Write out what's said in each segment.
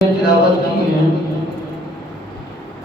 تلاوت کی ہیں،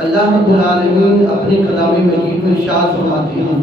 اللہ رب العالمین اپنے کلام مجید میں ارشاد فرماتے ہیں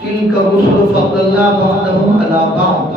تِلْكَ الرُّسُلُ فَضَّلْنَا بَعْضَهُمْ عَلَىٰ بَعْضٍ،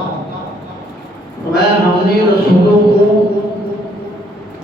ہم نے رسولوں کو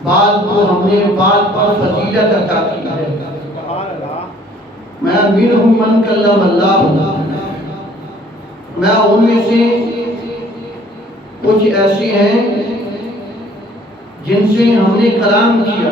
بعض کو ہم نے بعض پر فضیلت عطا کی ہے۔ مِنْهُمْ مَنْ كَلَّمَ اللَّهُ، ان میں سے کچھ ایسے ہیں جن سے ہم نے کلام کیا،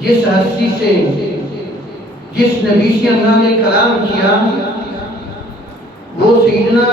جس ہستی سے جس نبی سے اللہ نے کلام کیا وہ سیدنا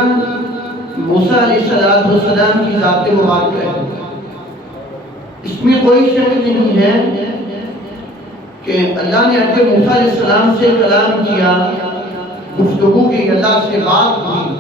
موسیٰ علیہ السلام کی ذات مبارکہ ہے۔ اس میں کوئی شک نہیں ہے کہ اللہ نے حضرت موسیٰ علیہ السلام سے کلام کیا، گفتگو کی، اللہ سے بات ہوئی،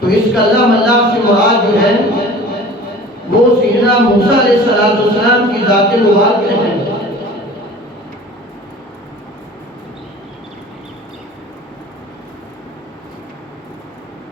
تو اس کلام اللہ سے مراد جو ہے وہ سیدنا موسیٰ علیہ السلام کی ذات مبارکہ ہے۔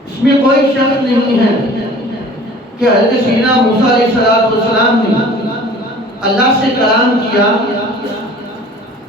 اس میں کوئی شک نہیں ہے کہ حضرت سیدنا موسیٰ علیہ السلام نے اللہ سے کلام کیا،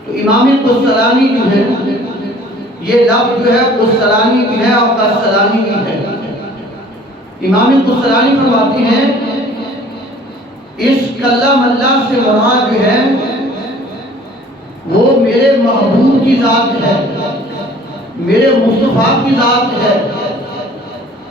تو امام قسطلانی جو ہے یہ لفظ جو ہے قسطلانی بھی ہے اور قسطلانی بھی ہے۔ امام قسطلانی فرماتے ہیں اس کلام اللہ سے مراد جو ہے وہ میرے محبوب کی ذات ہے، میرے مصطفیٰ کی ذات ہے۔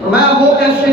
فرمایا وہ کیسے؟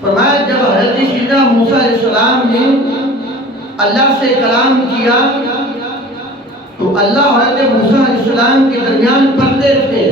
فرمایا جب حضرت سیدنا موسیٰ علیہ السلام نے اللہ سے کلام کیا تو اللہ حضرت موسیٰ علیہ السلام کے درمیان پردے تھے،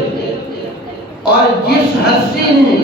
اور جس ہستی نے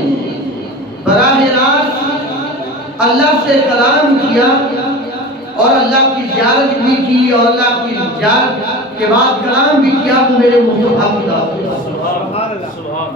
براہ راست اللہ سے کلام کیا اور اللہ کی زیارت بھی کی اور اللہ کی زیارت کے بعد کلام بھی کیا، وہ میرے مصطفیٰ کی ذات ہے،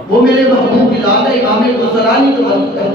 وہ میرے محبوب کی ذات ہے۔ امام قسطلانی تو بات ہے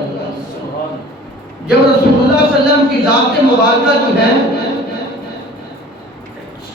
جب رسول اللہ صلی اللہ علیہ وسلم کی ذات مبارکہ جو ہے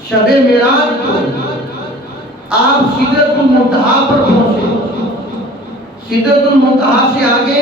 شب معراج کو آپ سدرۃ المنتہا پر پہنچے، سدرۃ المنتہا سے آگے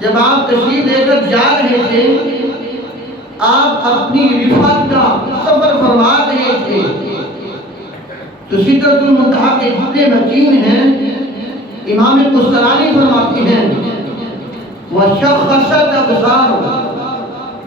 جب آپ تشریف لے کر جا رہے تھے، آپ اپنی رفعت کا سفر فرما رہے تھے، تو سدرۃ المنتہا کے جتنے مکین ہیں امام قسطلانی فرماتے ہیں وَشَخَّصَتْ أَبْصَارُ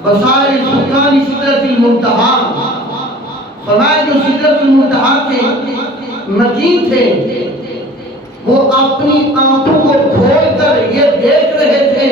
بَصَائِرِ سُكَّانِ سِدْرَةِ الْمُنتَہا، فرمایا جو سدرۃ المنتہا کے مکین تھے وہ اپنی آنکھوں کو کھول کر یہ دیکھ رہے تھے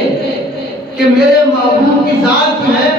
کہ میرے محبوب کی ذات جو ہے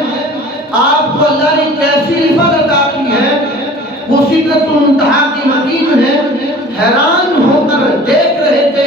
آپ کو اللہ نے کیسی رفعت عطا کی ہے۔ وہ سدرۃ المنتہا کی مکین جو ہے حیران ہو کر دیکھ رہے تھے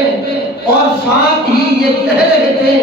اور ساتھ ہی یہ کہہ رہے تھے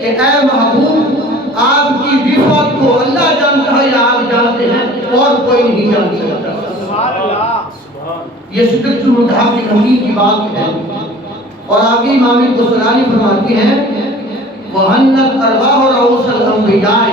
کہ اے محبوب آپ کی رفعت کو اللہ جانتا ہے یا آپ جانتے ہیں اور کوئی نہیں جان سکتا۔ یہ سدرۃ المنتہا کی مکین کی بات ہے۔ اور آگے امام قسطلانی فرماتے ہیں وَحَنَّتْ أَرْوَاحُ رُؤُوسِ الْأَنْبِيَاءِ،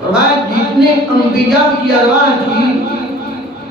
فرمایا جتنے انبیاء کی ارواح تھی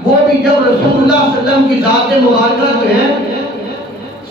وہ بھی جب رسول اللہ صلی اللہ علیہ وسلم کی ذات مبارکہ جو ہے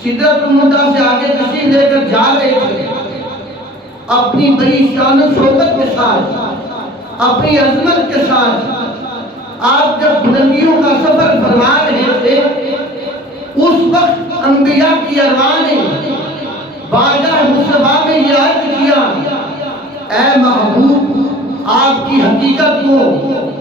سدرۃ المنتہا سے آگے تشریف لے کر جا رہے تھے، اپنی بڑی شان و شوکت کے ساتھ، اپنی عظمت کے ساتھ آپ جب بلندیوں کا سفر فرما رہے تھے، اس وقت انبیاء کی ارواح نے بارگاہ مصطفیٰ میں یہ عرض کیا اے محبوب آپ کی حقیقت کو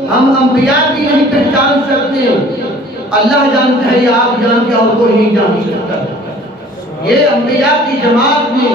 ہم انبیاء بھی نہیں پہچان سکتے، اللہ جانتا ہے یا آپ جانتے اور کوئی نہیں جان سکتا۔ یہ انبیاء کی جماعت نے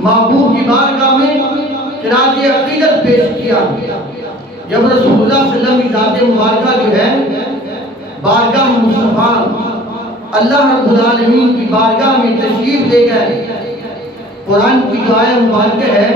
محبوب کی بارگاہ میں خراج عقیدت پیش کیا۔ جب رسول اللہ صلی اللہ علیہ وسلم کی ذات مبارکہ جو ہے بارگاہ مصطفیٰ اللہ رب العالمین کی بارگاہ میں تشریف لے گئے، قرآن کی جو آیت مبارکہ ہے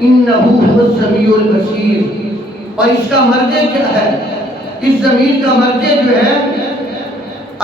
اِنَّهُ هُوَ السَّمِيعُ الْبَصِيرُ، اور اس کا مرجع کیا ہے؟ اس ضمیر کا مرجع جو ہے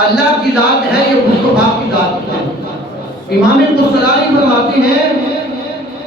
اللہ کی ذات ہے، یہ مصطفیٰ کی ذات ہے۔ امام قسطلانی فرماتے ہیں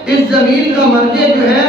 اس ضمیر کا مرجع جو ہے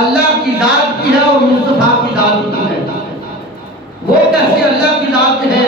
اللہ کی ذات کی ہے اور مصطفیٰ کی ذات کی ہے۔ وہ کیسے اللہ کی ذات ہے؟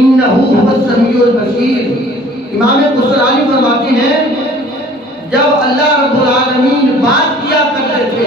اِنَّهُ هُوَ السَّمِيعُ الْبَصِيرُ، امام قسطلانی فرماتے ہیں جب اللہ رب العالمین بات کیا کرتے تھے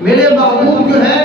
میرے محبوب جو ہے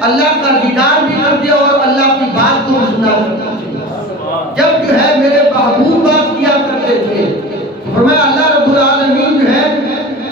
اللہ کا دیدار بھی کرتے اور اللہ کی بات کو سنا کرتے تھے۔ جب جو ہے میرے محبوب بات کیا کرتے تھے فرمایا اللہ رب العالمین جو ہے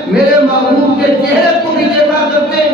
میرے محبوب کے چہرے کو بھی دیکھا کرتے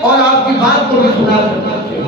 اور آپ کی بات کو بھی سنا کرتے تھے۔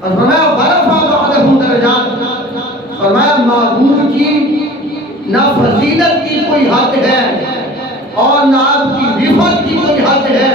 اور فرمایا ورفع بعضهم درجات، فرمایا محبوب کی نہ فضیلت کی کوئی حد ہے اور نہ آپ کی رفعت کی کوئی حد ہے،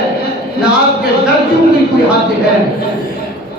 نہ آپ کے درجوں کی کوئی حد ہے۔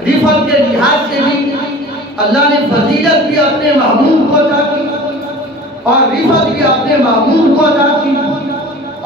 رفعت کے لحاظ سے بھی اللہ نے فضیلت بھی اپنے محبوب کو عطا کی اور رفعت بھی اپنے محبوب کو عطا کی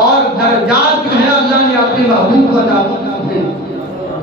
اور درجات جو ہیں اللہ نے اپنے محبوب کو عطا کی۔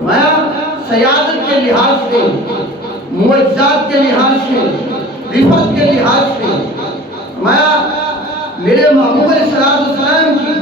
میں سیادت کے لحاظ سے، معجزات کے لحاظ سے، رفعت کے لحاظ سے میں میرے محبوب علیہ السلام کی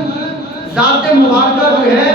ذات مبارکہ جو ہے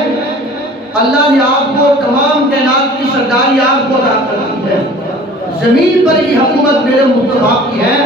اللہ نے آپ کو تمام کائنات کی سرداری آپ کو عطا کر دی ہے۔ زمین پر بھی حکومت میرے مصطفیٰ کی ہے،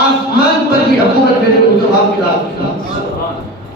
آسمان پر بھی حکومت میرے مصطفیٰ کی ہے۔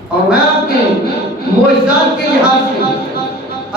اور میں آپ کے معجزات کے لحاظ سے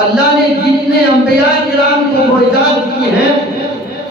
اللہ نے جتنے انبیاء کرام کو معجزات کیے ہیں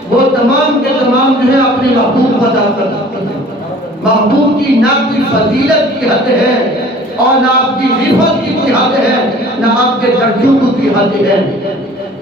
وہ تمام کے تمام جو ہے اپنے محبوب کو عطا کرتے ہیں۔ محبوب کی نہ کوئی فضیلت کی حد ہے اور نہ آپ کی رفعت کی کوئی حد ہے، نہ آپ کے درجوں کی کوئی حد ہے۔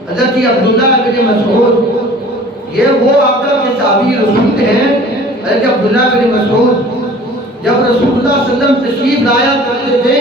حضرت عبداللہ بن مسعود یہ وہ آقا کے صحابی رسول ہیں۔ حضرت عبداللہ بن مسعود جب رسول اللہ صلی اللہ علیہ وسلم تشریف لایا کرتے تھے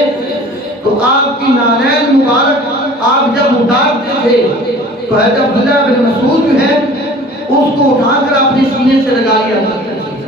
تو آپ کی نالین مبارک آپ جب اتارتے تھے تو حضرت عبداللہ بن مسعود جو ہے اس کو اٹھا کر اپنے سینے سے لگا لیا کرتے تھے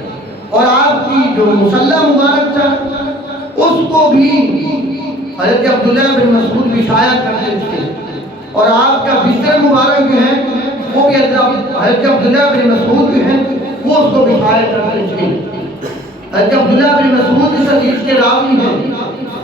اور آپ کی جو مسلح مبارک تھا اس کو بھی حضرت عبداللہ بن مسعود بچھایا کرتے تھے اور آپ کا بستر مبارک جو ہے وہ بھی حضرت عبداللہ بن مسعود جو ہے وہ اس کو بچھایا کرتے تھے۔ حضرت عبداللہ بن مسعود اس حدیث کے راوی ہیں،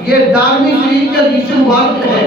یہ دارمی شریف کے حدیث مبارک ہے۔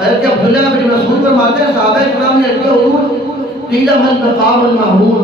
حضرت عبداللہ بن مسعود فرماتے ہیں صحابہ کرام نے کہا حضور قیل من مقام المحمود،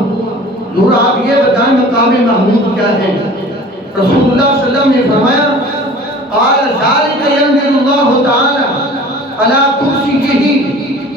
حضور آپ یہ بتائیں مقام محمود کیا ہے؟ رسول اللہ صلی اللہ علیہ وسلم نے فرمایا قال ذلك ينزل الله تعالى على كرسيه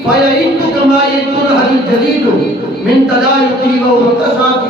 فَيَعِدُّ كَمَا يَعِدُّ الْحَدِيدُ الْجَدِيدُ مِنْ تَدَايُقِهِ وَوَقَّصَاتِ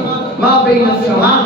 مَا بَيْنَ السَّمَاءِ۔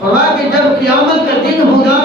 فرمایا کہ جب قیامت کا دن ہوگا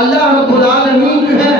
اللہ رب العالمین جو ہے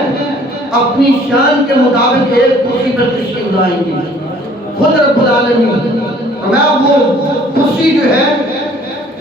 اپنی شان کے مطابق ایک کرسی پر تشریف لائیں گے، خود رب العالمین۔ فرمایا وہ کرسی جو ہے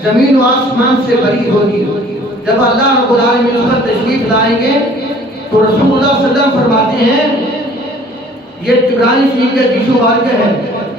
زمین و آسمان سے بری ہوگی۔ جب اللہ رب العالمین اس پر تشریف لائیں گے تو رسول اللہ صلی اللہ علیہ وسلم فرماتے ہیں، یہ طبرانی شریف کے حدیث مبارک ہے،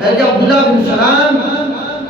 حضرت عبداللہ بن سلام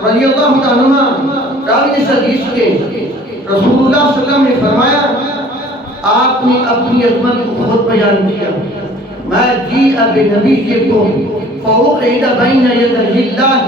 رضی اللہ عنہ راوی اس حدیث کے، رسول اللہ صلی اللہ علیہ وسلم نے فرمایا آپ نے اپنی عظمت کو خود بیان کیا، میں جیء بنبیکم فوقعد بین یدی اللہ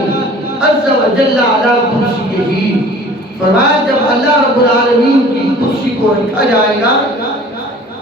عز وجل علی کرسیہ۔ فرمایا جب اللہ رب العالمین کی کرسی کو رکھا جائے گا،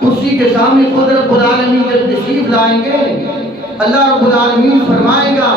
کرسی کے سامنے خود رب العالمین جب تشریف لائیں گے اللہ رب العالمین فرمائے گا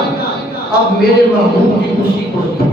اب میرے محبوب کی کرسی کو رکھو،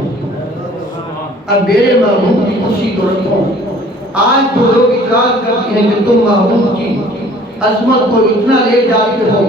اب میرے محبوب کی کرسی کو رکھو۔ آج تو لوگ اعتراض کرتے ہیں کہ تم محبوب کی عظمت کو اتنا لے جاتے ہو،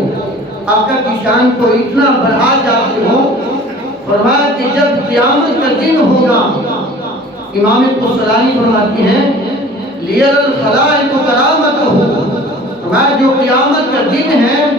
آقا کی شان کو اتنا بڑھا جاتے ہو۔ فرمایا کہ جب قیامت کا دن ہوگا، امام قسطلانی فرماتے ہیں لِيَرَ الْخَلَائِقُ كَرَامَتَهُ، فرمایا جو قیامت کا دن ہے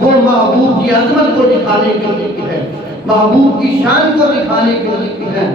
وہ محبوب کی عظمت کو دکھانے کے لیے ہے، محبوب کی شان کو دکھانے کے لیے ہے۔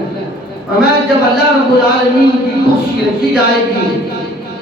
فرمایا جب اللہ رب العالمین کی کرسی رکھی جائے گی،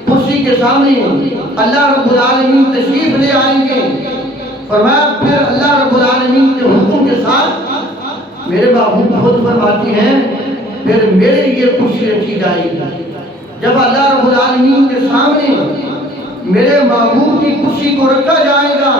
کرسی کے سامنے اللہ رب العالمین تشریف لے آئیں گے، فرمایا پھر اللہ رب العالمین کے حکم کے ساتھ میرے محبوب خود فرماتی ہیں پھر میرے لیے کرسی رکھی جائے گی۔ جب اللہ رب العالمین کے سامنے میرے محبوب کی کرسی کو رکھا جائے گا،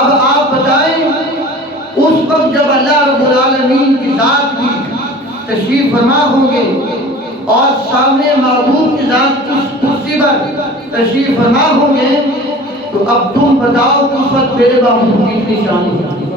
اب آپ بتائیں اس وقت جب اللہ رب العالمین کی ذات کی تشریف فرما ہوں گے اور سامنے محبوب کی ذات کی کرسی پر تشریف فرما ہوں گے تو اب تم بتاؤ کہ اس وقت میرے محبوب کی اتنی شان ہوگی۔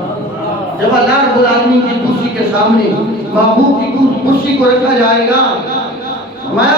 جب اللہ رب العالمین کی کرسی کے سامنے محبوب کی کرسی کو رکھا جائے گا، میں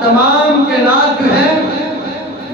تمام کائنات جو ہے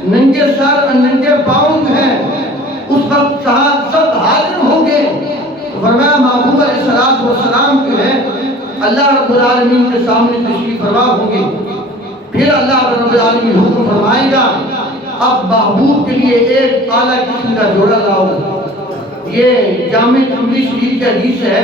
ننگے سر اور ننگے پاؤں ہیں، اس وقت سب حاضر ہوں گے۔ فرمایا محبوب علیہ السلام جو ہے اللہ رب العالمین کے سامنے تشریف فرما ہوں گے۔ پھر اللہ رب العالمین حکم فرمائے گا اب محبوب کے لیے ایک اعلیٰ قسم کا جوڑا لاؤ۔ یہ جامع ترمذی شریف کی حدیث ہے۔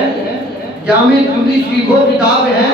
جامع ترمذی شریف وہ کتاب ہے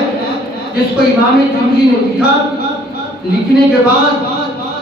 جس کو امام ترمذی نے لکھا، لکھنے کے بعد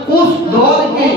اس دور کے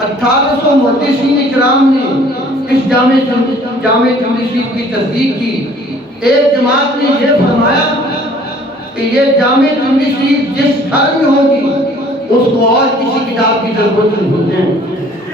1800 محدثین کرام نے اس جامع ترمذی شریف کی تصدیق کی۔ ایک جماعت نے یہ فرمایا کہ یہ جامع ترمذی شریف جس گھر میں ہوگی اس کو اور کسی کتاب کی ضرورت نہیں ہوتی ہے،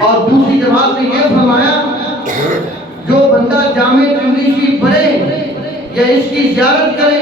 اور دوسری جماعت نے یہ فرمایا جو بندہ جامع ترمذی شریف پڑھے یا اس کی زیارت کرے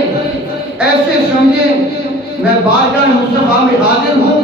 ایسے سمجھیں میں بارگاہ مصطفیٰ میں حاضر ہوں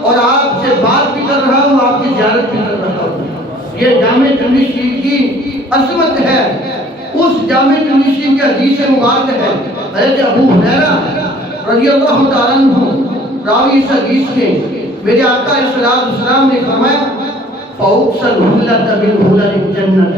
اور آپ سے بات بھی کر رہا ہوں، آپ کی زیارت بھی کر رہا ہوں۔ یہ جامع ترمذی شریف کی عظمت ہے۔ اس جامع ترمذی شریف کی حدیث مبارک ہے، حضرت ابو ہریرہ رضی اللہ تعالیٰ عنہ راوی اس حدیث کے، میرے آقا علیہ السلام نے فرمایا فَأُقْسَلْ حُلَّةَ مِنْ الْجَنَّةِ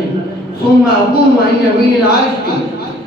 ثُمَّ أَقُومُ عَنْ يَمِينِ الْعَرْشِ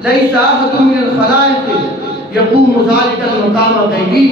لَيْسَ أَحَدٌ مِنَ الْخَلَائِقِ يَقُومُ ذَلِكَ الْمَقَامَ غَيْرِي۔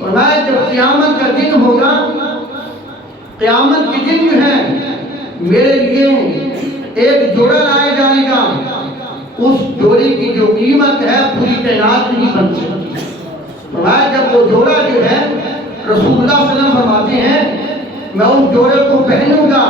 فرمایا جب قیامت کا دن ہوگا، قیامت کے دن جو ہے میرے لیے ایک جوڑا لایا جائے گا، اس جوڑے کی جو قیمت ہے پوری کائنات نہیں بن سکتی۔ فرمایا جب وہ جوڑا جو ہے رسول اللہ صلی اللہ علیہ وسلم فرماتے ہیں میں اس جوڑے کو پہنوں گا،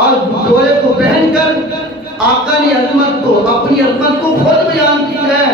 اور جوڑے کو پہن کر آقا نے عظمت کو، اپنی عظمت کو خود بیان کی ہے۔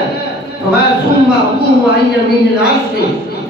فرمایا ثم أقوم عن يمين العرش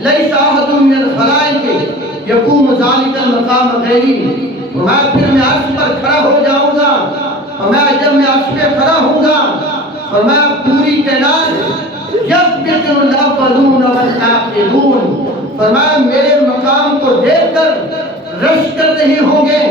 ليس أحد من الخلائق يقوم ذلك المقام غيري۔ فرمایا پھر میں عرش پر کھڑا ہو جاؤں گا۔ فرمایا جب میں عرش پہ کھڑا ہوں گا، فرمایا پوری کائنات يَقْبِضُ الْأَوَّلُونَ وَالْآخِرُونَ، فرمایا میرے مقام کو دیکھ کر رشک کر رہے ہوں گے۔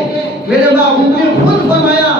میرے محبوب نے خود فرمایا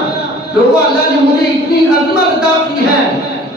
لوگوں اللہ نے مجھے اتنی عظمت عطا کی ہے،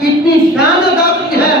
اتنی شان عطا کی ہے،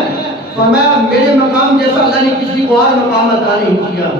فرمایا میرے مقام جیسا اللہ نے کسی کو اور مقام عطا نہیں کیا۔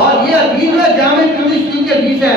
اور یہ حدیث ہے جامع ترمذی شریف کی حدیث ہے۔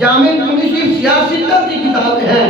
جامع ترمذی شریف سیاست کی کتاب ہے۔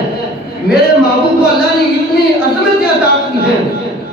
میرے محبوب کو اللہ نے اتنی عظمتیں عطا کی ہیں،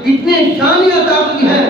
اتنی شانیں عطا کی ہیں،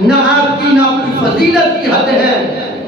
نہ آپ کی نہ کوئی فضیلت کی حد ہے،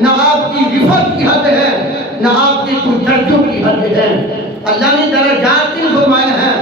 نہ آپ کی رفعت کی حد ہے، نہ آپ کے کوئی درجوں کی حد ہے۔ اللہ نے درجات میں فرمایا ہے۔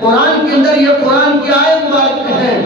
قرآن کے اندر یہ قرآن کی آیت مبارک ہے۔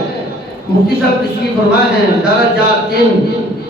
مفتی صاحب تشریف فرمائے ہیں درجات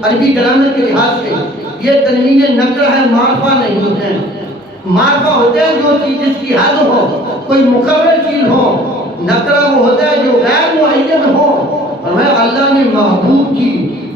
عربی گرامر کے لحاظ سے یہ تنوین نکرہ ہے، معرفہ نہیں ہے۔ معرفہ ہوتا ہے جو چیز جس کی حد ہو، کوئی مقرر چیز ہو، نکرہ وہ ہوتا ہے جو غیر معین ہو۔ فرمایا اللہ نے محبوب کی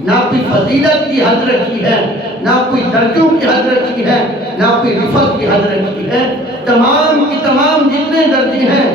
نہ کوئی فضیلت کی حد رکھی ہے، نہ کوئی درجوں کی حد رکھی ہے، نہ کوئی رفعت کی حد رکھی ہے۔ تمام کی تمام جتنے درجے ہیں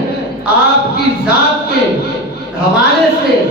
آپ کی ذات کے حوالے سے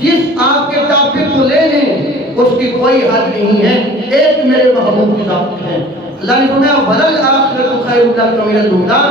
جس آپ کے ٹاپک کو لے لیں اس کی کوئی حد نہیں ہے، ایک میرے محبوب کی ذات ہے۔ اللہ نے فرمایا وَلَلْآخِرَةُ خَيْرٌ لَكَ مِنَ الْأُولَىٰ،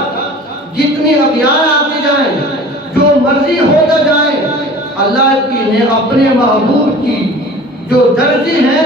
جتنی اغیار آتے جائیں، جو مرضی ہوتا جائے، اللہ کی نے اپنے محبوب کی جو درجے ہیں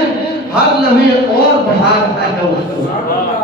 ہر لمحے اور بڑھا رہا ہے اس کو،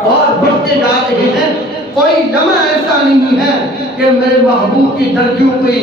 اور بڑھتے جا رہے ہیں۔ کوئی لمحہ ایسا نہیں ہے کہ میرے محبوب کی درجوں کی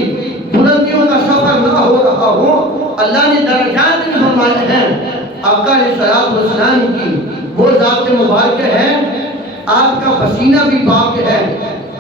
بلندیوں کا سفر نہ ہو رہا ہو۔ اللہ نے درجات میں فرمائے ہیں۔ آقا علیہ السلام کی وہ ذات مبارک ہے، آپ کا پسینہ بھی پاک ہے،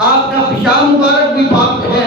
آپ کا پیشاب مبارک بھی پاک ہے،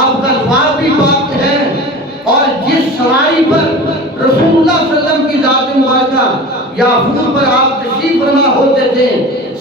آپ کا لباس بھی پاک ہے، اور جس سواری پر رسول اللہ صلی اللہ علیہ وسلم کی ذات مبارکہ یافور پر آپ تشریف فرما ہوتے تھے،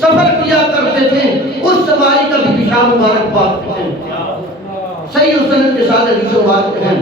سفر کیا کرتے تھے، اس سواری کا بھی پیشاب مبارک پاک ہے۔ صحیح سند کے ساتھ حدیث مبارک ہے۔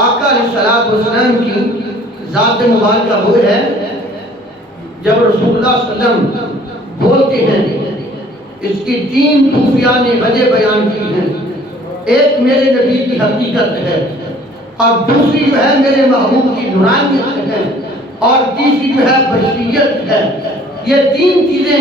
آقا علیہ السلام کی ذات مبارکہ وہ ہے جب رسول اللہ صلی اللہ علیہ وسلم بولتے ہیں، اس کی 3 خفیہ نے وجہ بیان کی ہیں۔ ایک میرے نبی کی حقیقت ہے، اور دوسری جو ہے میرے محبوب کی نورانیت ہے، اور تیسری جو ہے بشریت ہے۔ یہ 3 چیزیں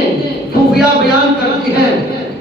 خفیہ بیان کرتی ہیں۔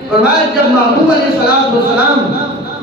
فرمایا جب محبوب علیہ السلام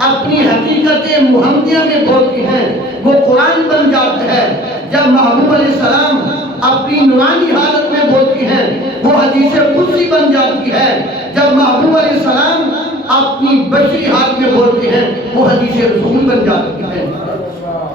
اپنی حقیقت محمدیہ میں بولتے ہیں وہ قرآن بن جاتا ہے۔ جب محبوب علیہ السلام اپنی نورانی حالت میں بولتی ہیں وہ حدیث قدسی بن جاتی ہے، جب محبوب علیہ السلام اپنی بشری حالت میں بولتے ہیں وہ حدیث رسول بن جاتی ہے۔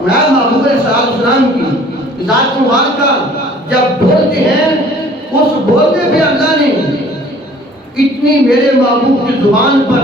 محبوب علیہ السلام کی ذات مبارکہ جب بولتے ہیں اس بولنے پہ اللہ نے اتنی میرے محبوب کی زبان پر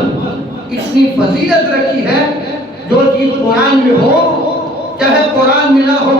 اتنی فضیلت رکھی ہے، جو چیز قرآن میں ہو چاہے قرآن میں نہ ہو،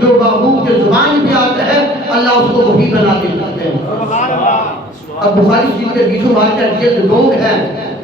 جو محبوب کے زبان پہ آتا ہے اللہ اس کو وہی بنا دیتا ہے۔ اب بخاری شریف کے حدیث مبارکہ جلد 2 ہے،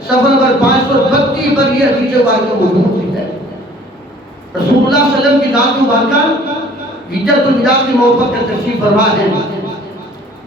صفحہ نمبر 532 پر یہ حدیث مبارکہ موجود ہے۔ رسول اللہ صلی اللہ علیہ وسلم کی ذات مبارکہ ہجرت الوداع کے موقع پر تشریف فرما ہے۔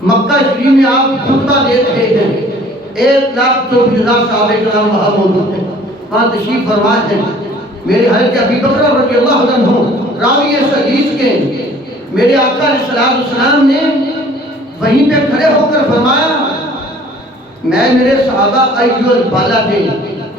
مکہ شریف میں آپ خطبہ دے رہے ہیں، 1,24,000 صحابہ کرام وہاں موجود ہیں، وہاں تشریف فرما ہے۔ میرے حضرت ابی بکر رضی اللہ عنہ راوی اس حدیث کے میرے آقا علیہ السلام نے وہیں پہ کھڑے ہو کر فرمایا، میں میرے صحابہ ایو البلد،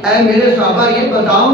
اے میرے صحابہ یہ بتاؤ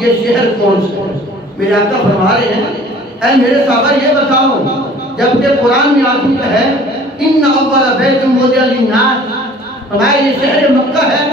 یہ شہر کون سا ہے؟ میرے آقا فرما رہے ہیں اے میرے صحابہ یہ بتاؤ، جبکہ قرآن میں آ چکا ہے ان اول بیت وضع للناس، فرمایا یہ شہر مکہ ہے،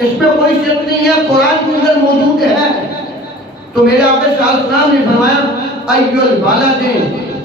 اس میں کوئی شک نہیں ہے، قرآن کے اندر موجود ہے۔ تو میرے آقا صلی اللہ علیہ وسلم نے فرمایا ایو البلد،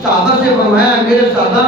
صحابہ سے فرمایا میرے صحابہ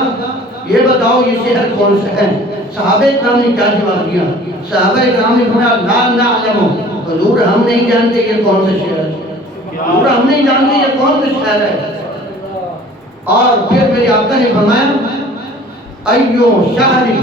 یہ بتاؤ یہ شہر کون سا ہے؟ صحابہ اکرام نے کیا جواب دیا؟ صحابہ اکرام نے فرمایا لا نعلم، حضور ہم نہیں جانتے یہ کون سا شہر ہے، حضور ہم نہیں جانتے یہ کون سا شہر ہے۔ اور پھر میرے آقا نے فرمایا ایو شہری،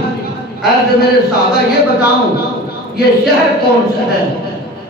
اے میرے صحابہ یہ بتاؤ یہ شہر کون سا ہے؟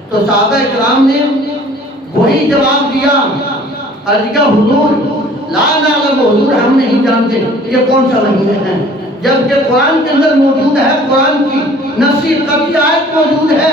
تو صحابہ اکرام نے وہی جواب دیا، عرض کیا حضور لا نعلم، حضور ہم نہیں جانتے یہ کون سا مہینہ ہے، جبکہ قرآن کے اندر موجود ہے، قرآن کی نصی قطعی آیت موجود ہے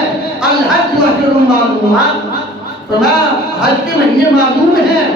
الحج اشہر معلومات، فرمایا حج کے مہینے معلوم ہیں۔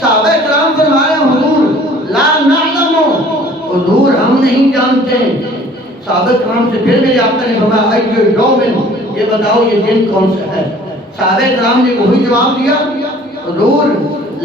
صحابہ کرام فرمایا حضور لا نعلم، حضور ہم نہیں جانتے۔ صحابہ کرام سے پھر میرے آقا نے فرمایا ایو یوم، یہ بتاؤ یہ دن کون سا ہے؟ صحابہ کرام نے وہی جواب دیا حضور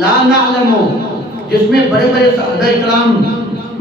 لا نعلم، جس میں بڑے بڑے صحابہ کرام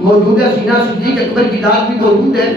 موجود ہے، سیدنا صدیق اکبر کی ذات بھی موجود ہے،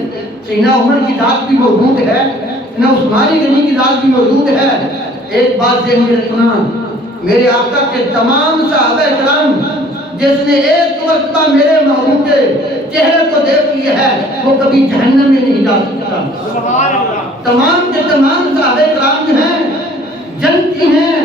سیدنا عمر کی ذات بھی موجود ہے، سیدنا عثمان غنی کی ذات بھی موجود ہے۔ ایک بات ذہن میں رکھنا، میرے آقا کے تمام صحابہ کرام جس نے ایک مرتبہ میرے محبوب کے چہرے کو دیکھ لیا ہے وہ کبھی جہنم میں نہیں جا سکتا۔ تمام کے تمام صحابہ کرام جو ہیں جنتی ہیں،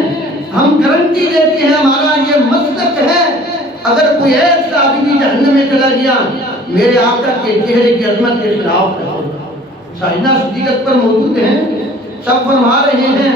ہم گارنٹی دیتے ہیں، ہمارا یہ مسلک ہے، اگر کوئی ایک صحابی بھی جہنم میں چلا گیا میرے آقا کے چہرے کی عظمت کے خلاف ہے۔ سیدنا صدیق اکبر موجود ہیں، سب فرما رہے ہیں،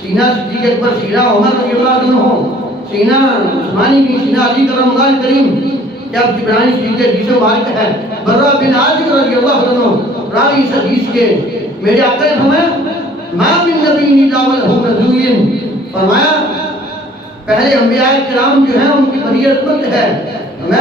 سیدنا صدیق اکبر، سیدنا عمر رضی اللہ عنہ، سیدنا عثمانی بھی، سیدنا علی کرم اللہ کریم، جب جبرائیل شریف کے حدیث مبارک ہے، برہ بن عازب رضی اللہ عنہ راوی اس حدیث کے میرے آقا نے فرمایا ما من نبی الا ولہ نذیر، فرمایا پہلے انبیاء کرام جو ہیں ان کی بڑی عظمت ہے، میں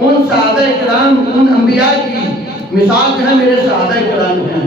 ان صحابہ کرام، ان انبیاء کی مثال جو ہے میرے صحابہ کرام ہیں۔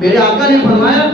میرے آقا نے فرمایا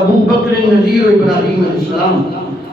ابو بکر نذیر و ابراہیم علیہ السلام،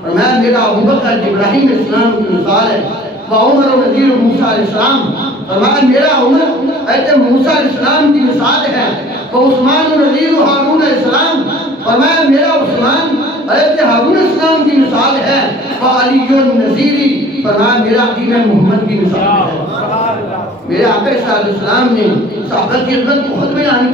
فرمایا میرا ابو بکر ابراہیم علیہ السلام کی مثال ہے، وعمر و نذیر و موسیٰ علیہ السلام، فرمایا میرا عمر ایسے موسیٰ علیہ السلام کی مثال ہے، وعثمان و نذیر و ہارون علیہ السلام، فرمایا میرا عثمان حضرت ہارون علیہ السلام کی مثال ہے، وعلی النذیری، فرمایا میرا حبیب محمد کی مثال ہے۔ میرے آقا صلی اللہ علیہ وسلم نے صحابہ کی عظمت کو خود بیان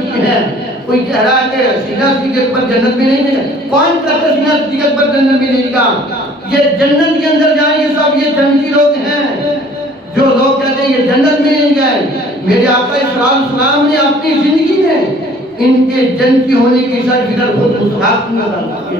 کی ہے۔ کوئی کہہ رہا ہے کہ سیدنا صدیق اکبر جنت میں نہیں جائے، کون کہتا ہے سیدنا صدیق اکبر جنت میں نہیں جائے؟ یہ جنت کے اندر جائیں گے سب، یہ جنتی لوگ ہیں جو لوگ کہتے ہیں یہ جنت میں نہیں گئے۔ میرے آقا صلی اللہ علیہ وسلم نے اپنی زندگی میں ان کے جنتی ہونے کی سرفکر خود مسحاق کی نظر کی۔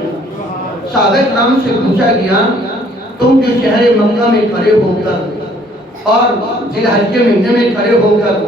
صحابہ کرام سے پوچھا گیا تم جو شہر مکہ میں کھڑے ہو کر اور ذی الحج کے مہینے میں کھڑے ہو کر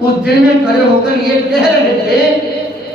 اس دن میں کھڑے ہو کر یہ کہہ رہے تھے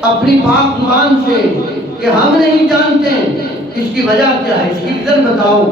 اپنی پاک زبان سے کہ ہم نہیں جانتے، اس کی وجہ کیا ہے، اس کی وجہ بتاؤ۔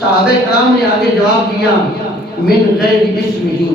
صحابہ کرام نے آگے جواب دیا من غیر اسمہ،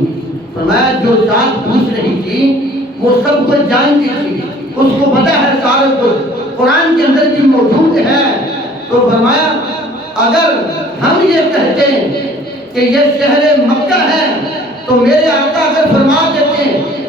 فرمایا جو ذات پوچھ رہی تھی وہ سب کچھ جانتی تھی، اس کو پتہ ہے سارا کچھ، قرآن کے اندر بھی موجود ہے۔ تو فرمایا اگر ہم یہ کہتے کہ یہ شہر مکہ ہے تو میرے آقا اگر فرما دیتے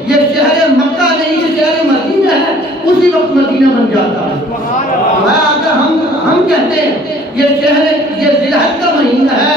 یہ شہر مکہ نہیں یہ شہر مدینہ ہے اسی وقت مدینہ بن جاتا ہے۔ اگر ہم کہتے ہیں یہ شہر یہ ذی الحج کا مہینہ ہے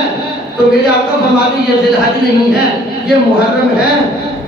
تو میرے آقا فرماتے یہ ذی الحج نہیں ہے یہ محرم ہے،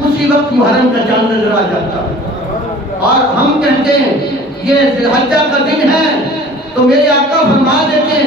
اسی وقت محرم کا چاند نظر آ جاتا ہے۔ اور ہم کہتے ہیں یہ ذی الحجہ کا دن ہے تو میرے آقا فرما دیتے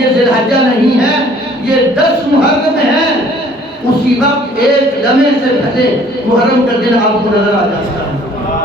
یہ ذی الحجہ نہیں ہے یہ 10 محرم ہے، اسی وقت ایک لمحے سے پہلے محرم کا دن آپ کو نظر آ جاتا ہے۔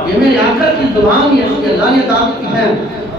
یہ میرے آقا کی زبان یہ اس کے اللہ نے عطا کی ہے۔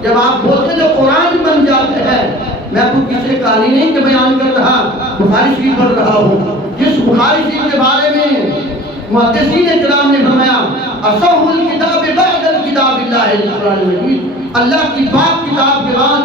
جب آپ بولتے جو قرآن بن جاتے ہیں، میں کچھ کسی کہانی نہیں کہ بیان کر رہا، بخاری شریف پڑھ رہا ہوں جس بخاری شریف کے بارے میں محدثین کرام نے فرمایا اصح الکتاب بعد الکتاب اللہ القرآن المجید، اللہ کی پاک کتاب کے بعد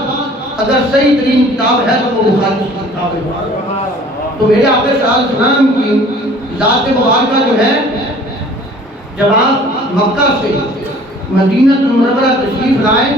اگر صحیح ترین کتاب ہے تو وہ بخاری کی کتاب ہے۔ تو میرے آقا صلی اللہ علیہ وسلم کی ذات مبارکہ جو ہے جب آپ مکہ سے مدینہ المنورہ تشریف لائے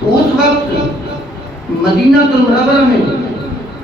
تو اس وقت مدینہ المنورہ میں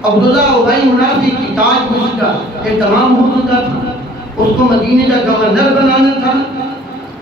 عبداللہ ابی منافی کی تاج پوشی کا اہتمام ہو چکا تھا، اس کو مدینے کا گورنر بنانا تھا،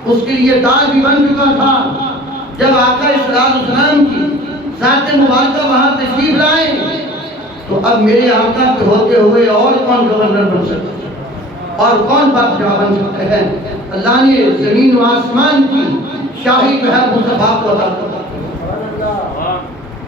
اس کے لیے تاج بھی بن چکا تھا۔ جب آقا صلی اللہ علیہ وسلم کی ذات مبارکہ وہاں تشریف لائے تو اب میرے آقا کے ہوتے ہوئے اور کون گورنر بن سکتا ہے اور کون بادشاہ بن سکتے ہیں؟ اللہ نے زمین و آسمان کی شاہی جو ہے مصطفیٰ کو عطا کر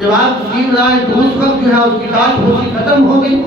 جب آپ تشریف لائے تو اس وقت جو ہے اس کی تاج پوشی ختم ہو گئی۔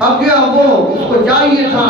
اب کیا وہ اس کو چاہیے تھا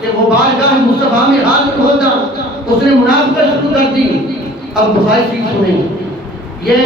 کہ وہ بارگاہ مصطفیٰ میں حاضر ہوتا، اس نے منافقت شروع کر دی۔ اب بخاری شریف سنیں، یہ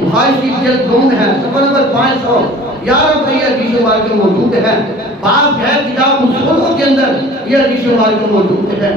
بخاری شریف جلد 2 ہے، صفحہ نمبر 511 پر یہ حدیث مبارکہ موجود ہے۔ باب ہے کتاب الصلح کے اندر یہ حدیث مبارکہ موجود ہے۔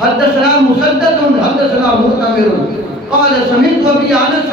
حدثنا مسدد حدثنا مؤتمر قال سمعت ابي انس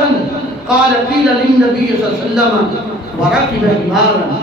قال قيل للنبي صلی اللہ علیہ وسلم وركب حمارا،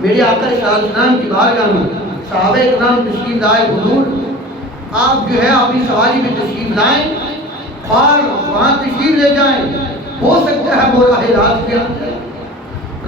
میرے آقا صلی اللہ علیہ وسلم کی بارگاہ میں صحابہ کرام تشریف لائے، حضور آپ جو ہے اپنی سواری میں تشریف لائیں اور وہاں تشریف لے جائیں، ہو سکتا ہے وہ راہ راست پہ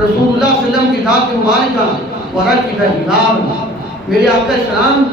رسول اللہ صلی اللہ علیہ وسلم کی ذات مبارکہ وركب حمارا، میرے آقا السلام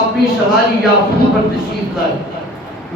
اپنی سواری یافور پر تشریف لائے۔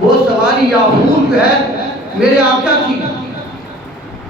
وہ سواری یافور جو ہے میرے آقا کی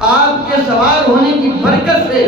آپ کے سوار ہونے کی برکت سے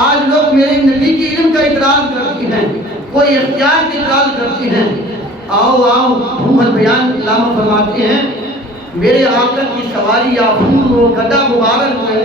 آج لوگ میرے نبی کی علم کا اعتراض کرتے ہیں، کوئی اختیار کی اعتراض کرتے ہیں۔ آؤ روح البیان علامہ فرماتے ہیں میرے آقا کی سواری یافور وہ گدھا مبارک ہے،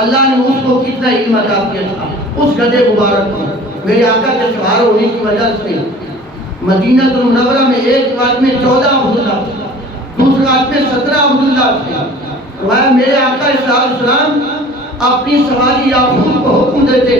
اللہ نے اس کو کتنا علم عطا کیا تھا اس گدھے مبارک کو میرے آقا کے سوار ہونے کی وجہ سے۔ مدینہ المنورہ میں ایک رات میں 14 عبداللہ تھے، دوسری رات میں 17 عبداللہ تھے۔ میرے آقا صلی اللہ علیہ وسلم اپنی سواری یافور کو حکم دیتے،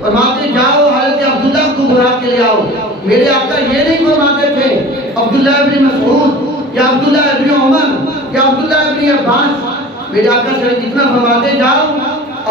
فرماتے جاؤ حضرت عبداللہ کو بلا کے لے آؤ۔ میرے آقا یہ نہیں فرماتے تھے عبداللہ ابن مسعود یا عبداللہ ابن عمر یا عبداللہ ابن عباس، میرے آقا سے جتنا فرماتے جاؤ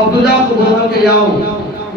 عبداللہ کو بلا کے لے آؤ۔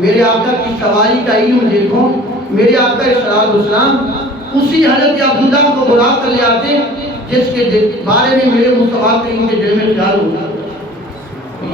میرے آقا کی سواری کا علم دیکھو، میرے آقا صلی اللہ علیہ وسلم اسی حضرت عبداللہ کو بلا کر لے آتے جس کے بارے میں میرے مصطفیٰ کے ان کے دل میں خیال ہوتا۔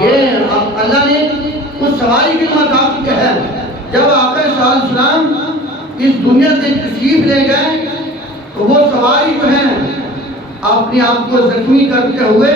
یہ اللہ نے اس سواری کی مطابق کیا ہے، جب آقا صلی اللہ علیہ وسلم اس دنیا سے تشریف لے گئے تو وہ سواری جو ہے اپنے آپ کو زخمی کرتے ہوئے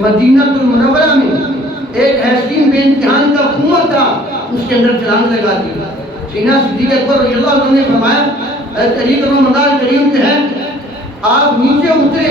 مدینہ المنورہ میں ایک حسین بے امتحان کا کنواں تھا اس کے اندر چھلانگ لگا دی۔ سینہ صدیق اکبر رضی اللہ عنہ نے فرمایا طریق رمضان کریم پہ ہے، آپ نیچے اترے،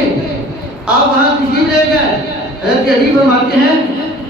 آپ وہاں تشریف لے گئے۔ حضرت علی فرماتے ہیں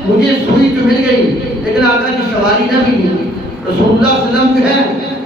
مجھے سوئی تو مل گئی لیکن آقا کی سواری نہ ملی۔ رسول اللہ صلی اللہ علیہ وسلم جو ہے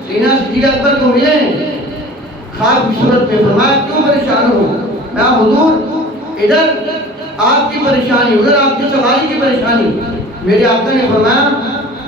سینہ صدیق اکبر کو ملے خواب کی صورت میں، فرمایا کیوں پریشان ہو؟ میں حضور ادھر آپ کی پریشانی ادھر آپ کی سواری کی پریشانی۔ میرے آقا نے فرمایا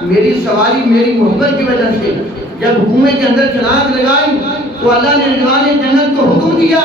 میری سواری میری محبت کی وجہ سے جب کنویں کے اندر چھلانگ لگائی تو اللہ نے رضوان جنت کو حکم دیا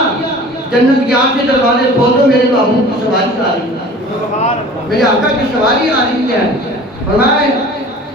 جنت کے 8 دروازے کھولو، میرے محبوب کی سواری آ رہی ہے، میرے آقا کی سواری آ رہی ہے۔ فرمایا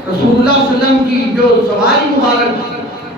رسول اللہ صلی اللہ علیہ وسلم کی جو سواری مبارک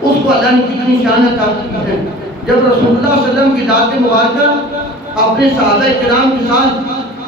اس کو اللہ نے کتنی شان عطا کی ہے۔ جب رسول اللہ صلی اللہ علیہ وسلم کی ذات مبارکہ اپنے صحابہ کرام کے ساتھ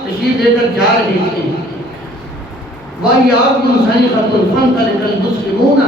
تشریف لے کر جا رہے تھے، وَيَعْبُدُ سَيْخَةٌ فَانْطَلَقَ الْمُسْلِمُونَ،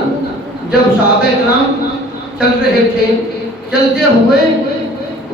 جب صحابہ کرام چل رہے تھے، چلتے ہوئے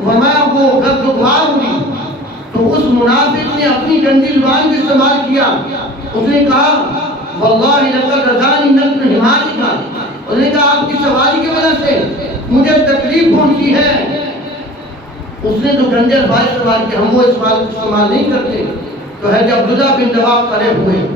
وما وہ گردگوار ہوئی تو اس منافق نے اپنی گندی زبان بھی استعمال کیا. اس نے کہا واللہ لقد رضانی نقل حماری کا، اس نے کہا آپ کی سواری کی وجہ سے مجھے تکلیف پہنچی ہے. اس نے تو گندے الفاظ استعمال کیا، ہم وہ استعمال نہیں کرتے. تو حضرت عبداللہ بن رواحہ کھڑے ہوئے،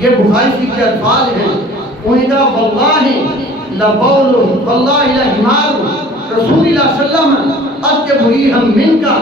یہ بخاری شریف کے الفاظ ہیں. انہوں نے کہا واللہ لبول واللہ لحمار رسول اللہ صلی اللہ علیہ وسلم اطیب ریحا منکا،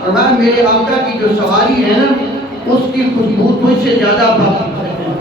اور میرے آقا کی جو سواری ہے نا اس کی خوشبو تجھ سے زیادہ پاک ہے.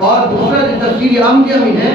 اور دوسرا جو تفسیر عامہ میں ہے،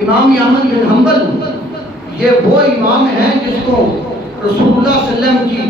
امام احمد بن حنبل یہ وہ امام ہیں جس کو رسول اللہ صلی اللہ علیہ وسلم کی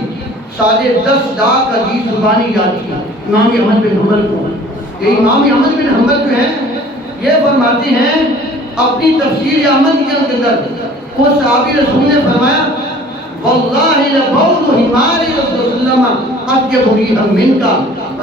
10.5 لاکھ حدیث زبانی یاد تھی. امام احمد بن حنبل کو، یہ امام احمد بن حنبل جو ہیں یہ فرماتے ہیں اپنی تفسیر احمد کے اندر، وہ صحابی رسول نے فرمایا واللہ لبول حمار رسول اللہ اطیب ریحا منکا،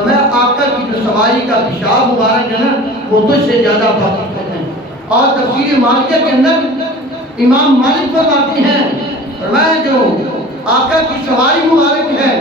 میں آقا کی جو سواری کا پیشاب مبارک ہے نا وہ تجھ سے زیادہ پاک ہے. اور تفسیر مالکہ کے اندر امام مالک فرماتے ہیں فرمایا جو آقا کی سواری مبارک ہے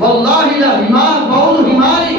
واللہ لحمار بول حمار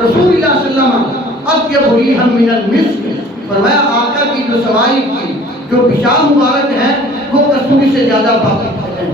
رسول اللہ صلی اللہ علیہ وسلم اطیب ریحا من المسک، فرمایا آقا کی جو سواری کی جو پیشاب مبارک ہے وہ کستوری سے زیادہ پاک ہے.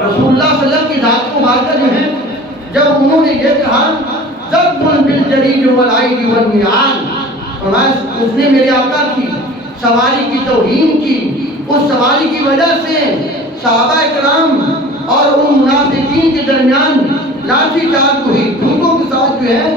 رسول اللہ صلی اللہ علیہ وسلم کی ذات مبارکہ جو ہے جب انہوں نے یہ کہا ضرب بالجریج والعید والمیعان، فرمایا اس نے میرے آقا کی سواری کی توہین کی، اس سواری کی وجہ سے صحابہ کرام اور ان منافقین کے درمیان لاٹھی چارج ہوئی. دھوکوں کے ساتھ جو ہے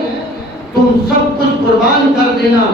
تم سب کچھ قربان کر دینا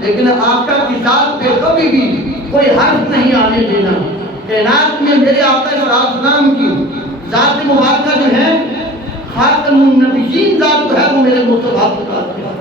لیکن آقا کی ذات پہ کبھی بھی کوئی حرف نہیں آنے دینا. کائنات میں میرے آقا صلی اللہ علیہ وسلم کی ذات مبارکہ جو ہے خاتم النبیین ذات جو ہے وہ میرے مصطفیٰ کی ذات ہے.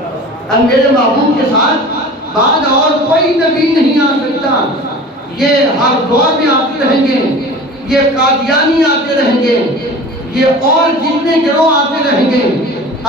اب میرے محبوب کے ساتھ بعد اور کوئی نبی نہیں آ سکتا. یہ ہر دور میں آتے رہیں گے، یہ قادیانی آتے رہیں گے، یہ اور جتنے گروہ آتے رہیں گے.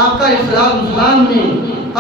آقا السلام نے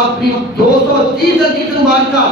اپنی 230 حدیث مبارکہ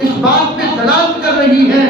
اس بات پہ دلالت کر رہی ہیں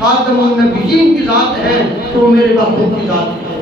خاتم النبیین کی ذات ہے تو میرے محبوب کی ذات ہے.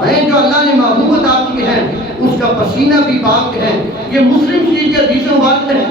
میں جو اللہ نے محبوبت آتی ہے اس کا پسینہ بھی پاک ہے. یہ مسلم شریف کی حدیث مبارک ہے.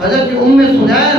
حضرت ام سلیم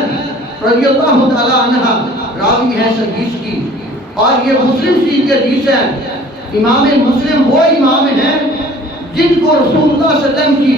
رضی اللہ تعالی عنہ راوی ہے اس حدیث کی، اور یہ مسلم شریف کی حدیث ہے. امام مسلم وہ امام ہیں جن کو رسول اللہ صلی اللہ علیہ وسلم کی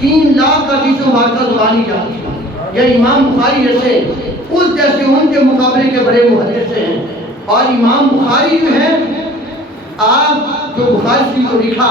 3 لاکھ حدیث مبارکہ زبانی جاتی ہے. یہ امام بخاری جیسے اس جیسے ان کے مقابلے کے بڑے محدث ہیں. اور امام بخاری جو ہے آپ جو بخاری شریف کو لکھا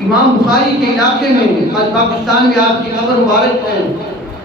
امام بخاری کے علاقے میں پاکستان میں آپ کی قبر مبارک ہے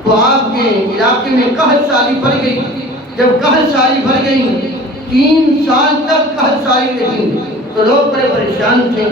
تو آپ کے علاقے میں قحط سالی پڑ گئی. جب قحط سالی پڑ گئی 3 سال تک قحط سالی رہی تو لوگ بڑے پریشان تھے.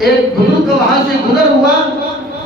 ایک بزرگ وہاں سے گزر ہوا،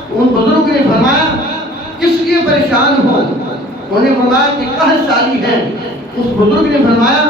ان بزرگ نے فرمایا کس لیے پریشان ہو؟ انہوں نے فرمایا کہ قحط سالی ہے. اس بزرگ نے فرمایا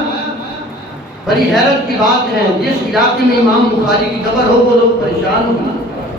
بڑی حیرت کی بات ہے، جس علاقے میں امام بخاری کی قبر ہو وہ لوگ پریشان ہو،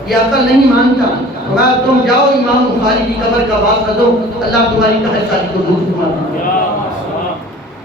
یہ عقل نہیں مانتا. فرمایا تم جاؤ امام بخاری کی قبر کا واسطہ دو، اللہ تمہاری قحط سالی کو دور فرما دے.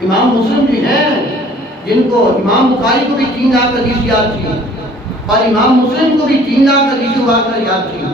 امام مسلم بھی ہیں جن کو امام بخاری کو بھی 3 لاکھ حدیث یاد تھی اور امام مسلم کو بھی 3 لاکھ حدیث مبارکہ یاد تھی.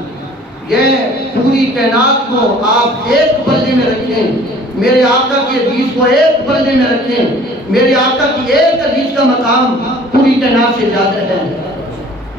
یہ پوری کائنات کو آپ ایک بلے میں رکھیں، میرے آقا کی حدیث کو ایک بلے میں رکھیں. میرے آقا کی ایک حدیث کا مقام پوری کائنات سے زیادہ ہے.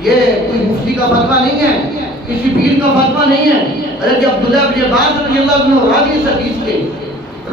یہ کوئی مفتی کا فتویٰ نہیں ہے، کسی پیر کا فتویٰ نہیں ہے. حضرت عبداللہ بن عباس رضی اللہ عنہ راوی اس حدیث کے،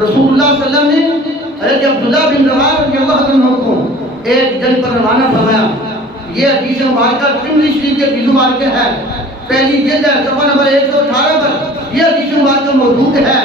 رسول اللہ صلی اللہ علیہ وسلم نے حضرت عبداللہ بن رواحہ رضی اللہ عنہ کو ایک جنگ پر روانہ فرمایا. یہ حدیث مبارکہ ترمذی شریف کے حدیث مبارکہ ہے، پہلی جلد ہے، صفحہ نمبر 118 پر یہ حدیث مبارکہ موجود ہے.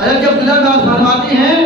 حضرت عبداللہ بن عباس فرماتے ہیں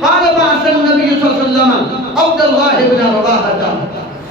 قال بعث النبی صلی اللہ علیہ وسلم عبداللہ بن رواحہ،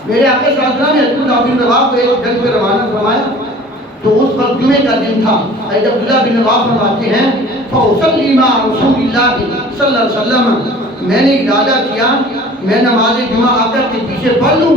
میرے آقا صلی اللہ علیہ وسلم نے عبداللہ بن رواحہ کو ایک جنگ پہ روانہ فرمایا تو اس وقت جمعے کا دن تھا. حضرت عبداللہ بن رواحہ فرماتے ہیں فَأُصَلِّي مَعَ رَسُولِ اللَّهِ صلی اللہ علیہ وسلم، میں نے ارادہ کیا میں نماز جمعہ آقا کے پیچھے پڑھ لوں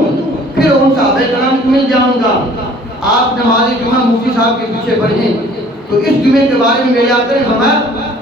پھر ان صحابہ کرام کو مل جاؤں گا. آپ نماز جمعہ مفتی صاحب کے پیچھے پڑھیں. تو اس جمعے کے بارے میں میرے آقا نے فرمایا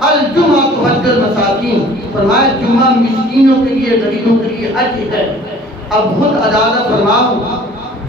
الجمعہ حج المساکین، فرمایا جمعہ مسکینوں کے لیے، غریبوں کے لیے حج ہے۔ اب خود اندازہ فرماؤ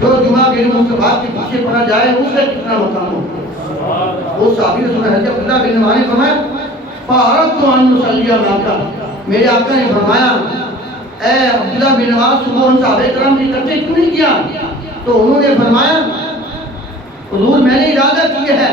جو جمعہ میرے مصطفیٰ کے پیچھے پڑا جائے اس کا کتنا مقام ہوگا۔ وہ صحابی نے سنا حضرت عبداللہ بن عمر نے فرمایا فَأَرَدْتُ أَن نُصَلِّيَ مَعَكَ، میرے آقا نے فرمایا اے عبداللہ بن عمر صبح ان صحابہ کرام نے اکٹھے کیوں نہیں کیا؟ تو انہوں نے فرمایا حضور میں نے ارادہ کیا ہے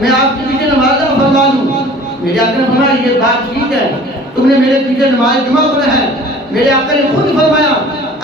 میں آپ کے پیچھے نماز فرما لوں۔ میرے آقا نے فرمایا یہ بات ٹھیک ہے، تم نے میرے پیچھے نماز جمعہ پڑھا ہے۔ میرے آقا نے خود فرمایا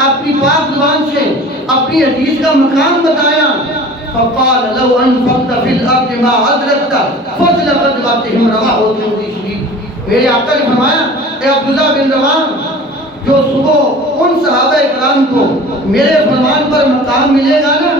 اپنی پاک زبان سے اپنی حدیث کا مقام بتایا فقال لو انفقت في الارض ما ادركت فضل غزوتهم رواه الترمذی۔ میرے آقا نے فرمایا اے عبداللہ بن رواحہ جو صبح ان صحابہ کرام کو میرے فرمان پر مقام ملے گا نا،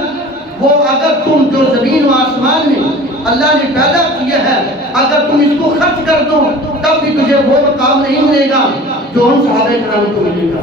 وہ اگر تم جو زمین و آسمان میں اللہ نے پیدا کیا ہے اگر تم اس کو خرچ کر دو تب بھی تجھے وہ مقام نہیں ملے گا جو ان صحابہ کرام کو ملے گا۔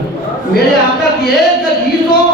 میرے آقا کی ایک حدیثوں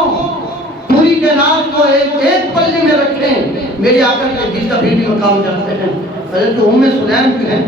پوری کائنات کو ایک پلے میں رکھیں، میرے آقا کی حدیث کا پھر بھی مقام جانتے ہیں۔ حضرت ام سلیم کے ہیں،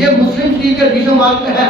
یہ مسلم شریف کے حدیث مبارک ہے۔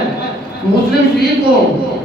مسلم شریف کو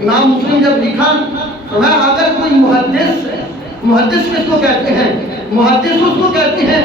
امام مسلم جب لکھا فرمایا اگر کوئی محدث کس کو کہتے ہیں؟ محدث اس کو کہتے ہیں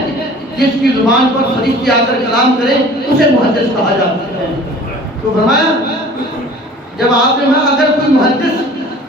جس کی زبان پر فرشتے آ کر کلام کریں اسے محدث کہا جاتا ہے۔ تو فرمایا جب آپ نے کہا اگر کوئی محدث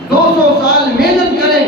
200 سال محنت کرے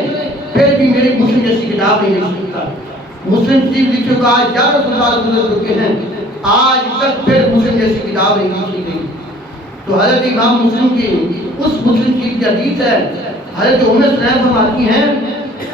پھر بھی میری مسلم جیسی کتاب نہیں لکھ سکتا۔ مسلم شریف لکھ چکا آج 1100 سال گزر چکے ہیں، آج تک پھر مسلم جیسی کتاب نہیں لکھی گئی۔ تو حضرت امام مسلم کی اس مسلم شریف کی حدیث ہے، حضرت ام سلیم فرماتی ہیں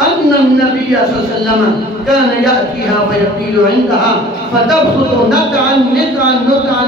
ان النبی صلی اللہ علیہ وسلم كان يأتيها فيقيل عندها فتبسط نطعا نطعا نطعا۔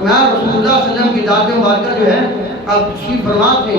میں رسول اللہ صلی اللہ علیہ وسلم کی ذات مبارکہ جو ہے آپ تشریف فرما تھے،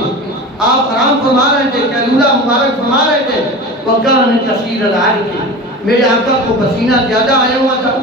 آپ آرام فرما رہے تھے، قیلولہ مبارک فرما رہے تھے، وَكَانَ كَثِيرَ الْعَرْقِ، میرے آقا کو پسینہ زیادہ آیا ہوا تھا۔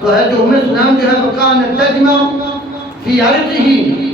تو ہے جو ام سلیم جو ہے وَكَانَ تَجْمَعُ فی عرقه،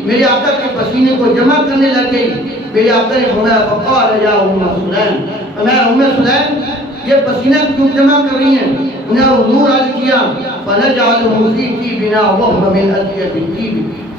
میرے آقا کے پسینے کو جمع کرنے لگ گئی۔ میرے آقا نے فرمایا فقال یا ام سلیم، فرمایا ام سلیم یہ پسینہ کیوں جمع کر رہی ہیں؟ انہیں حضور عرض کیا فَنَجْعَلُهُ فِي طِيبِنَا وَهُوَ مِنْ أَطْيَبِ الطِّيبِ،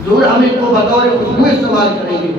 ضرور ہم اس کو بطور خوشبو استعمال کریں گے۔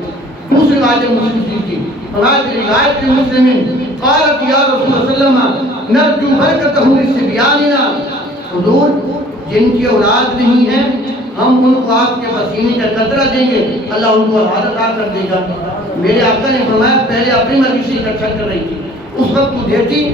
دوسری بات مسلم شریف کی فرمایا روایت مسلم قالت یا رسول اللہ صلی اللہ علیہ وسلم نرجو برکتہ لصبیاننا، حضور جن کی اولاد نہیں ہے ہم ان کو آپ کے پسینے کا قطرہ دیں گے، اللہ ان کو اولاد عطا کر دے گا۔ میرے آقا نے فرمایا پہلے اپنی مرضی سے اکٹھا کر رہی تھی، اس وقت تو دیتی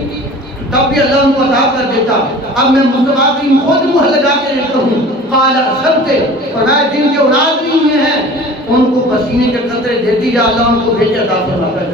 تب بھی اللہ ان کو عطا کر دیتا، اب میں مصطفیٰ کی خود منہ لگا کے لیتا ہوں۔ قال اصبتے، فرمایا جن کے اولاد نہیں ہیں ان کو پسینے کے قطرے دیتی جا، اللہ ان کو بھیجے عطا فرماتا ہے۔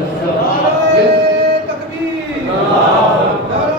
تکبیر، نعرہ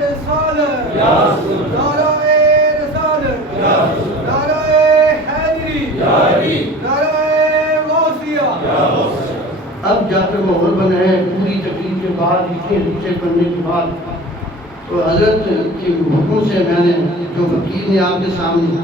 رسالت، نعرہ رسالت، نعرہ حیدری، نعرہ غوثیہ۔ اب جا کر ماحول بنا ہے پوری تقریر کے بعد، اتنے حدیثیں پڑھنے کے بعد، تو حضرت کے حکم سے میں نے جو فقیر نے آپ کے سامنے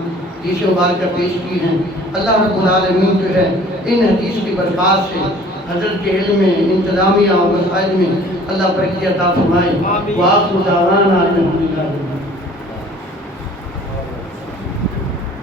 حدیث مبارکہ پیش کی ہیں، اللہ رب العالمین جو ہے ان حدیث کی برکات سے حضرت کے علم میں، انتظامیہ اور مسائل میں اللہ برکت عطا فرمائے۔ وآخر دعوانا الحمدللہ۔